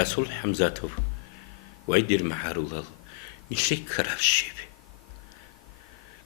رسول حمزاتوف ويدير معارولال نشيك كراف شيب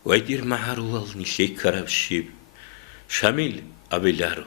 ويدير معارولال نشيك كراف شيب شامل أبيلارو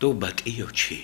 دو بات إيوتشي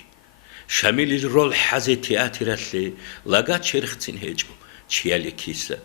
شامل الرول حزي تياتيرالي لاغا چرختين هيجو چيالي كيسا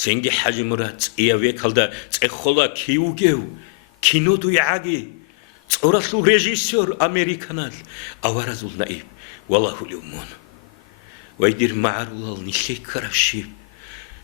цენგი ჰაჯი მურატ წია ვეკალდა წეხოლა ქიუგევ კინო დუ იაგი წორასულ რეჟისორ ამერიკანალ ავარაზულ ნაიბ ვალაჰული უმონ ვაიდირ მაარულალ ნიში ქრაფში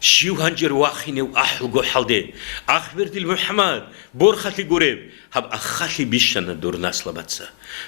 შიუჰანჯერ ვახინევ აჰლგო ჰალდე ახბერდილ მუჰამად ბორხალი გურებ ჰაბ ახალი ბიშანა დურნასლაბაცა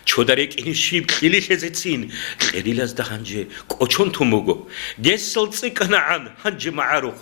ჩოდარე კინიში ხილი შეძეცინ ყერილას და ჰანჯე კოჩონ თუმუგო გესელ წიკნაან ჰანჯე მაარუხ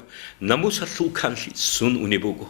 ნამუსა სულქანში სუნ უნებუგო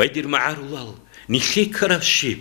ვაიდირ მაარულალ ნიში ქრაფში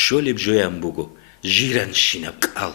შოლებ ჟოიამბუგო ჟირან შინაბკალ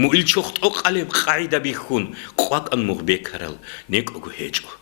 მუილჩოხტ ოყალებ ყაიდა ბიხუნ ყვაკან მუღბეკარალ ნეკოგო ჰეჭო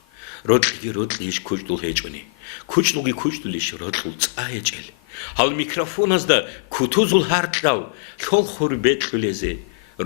როტლი ის ქუჩტულ ჰეჭონი ქუჩტუგი ქუჩტულიში როტლულ წაეჭელი ჰალ მიკროფონას და ქუთუზულ ჰარტლავ ხოლ ხურ ბეტლეზე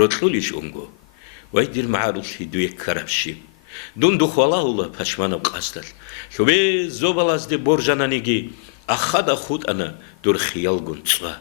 როტლულიში უნგო ვაიდირ მაარუში დუე ქრაფში დუნ დუხვალაულა ფაშმანა ყასდალ შობე ზოვალას დე ბორჟანანიგი ახადა ხუტანა დურ ხიალგუნ წვა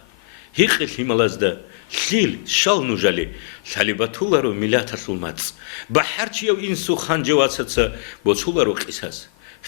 ჰიყილ ჰიმალას და ხილ შალნუჟალი შალიბათულარო მილათასულმაც ბაჰარჩიევ ინსუ ხანჯევაცაცა ბოცულარო ყისას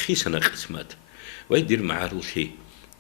ხისანა ყისმად ვაიდირ მაარუში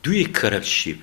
დუი ქრაფში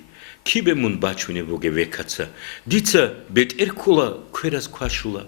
კიბემუნ ბაჩუნებოგე ვეკაცა დიცა ბეტერკულა ქვერას ქვაშულა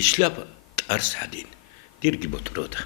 იშლაპ ტარსადინ დირგი ბოტროდა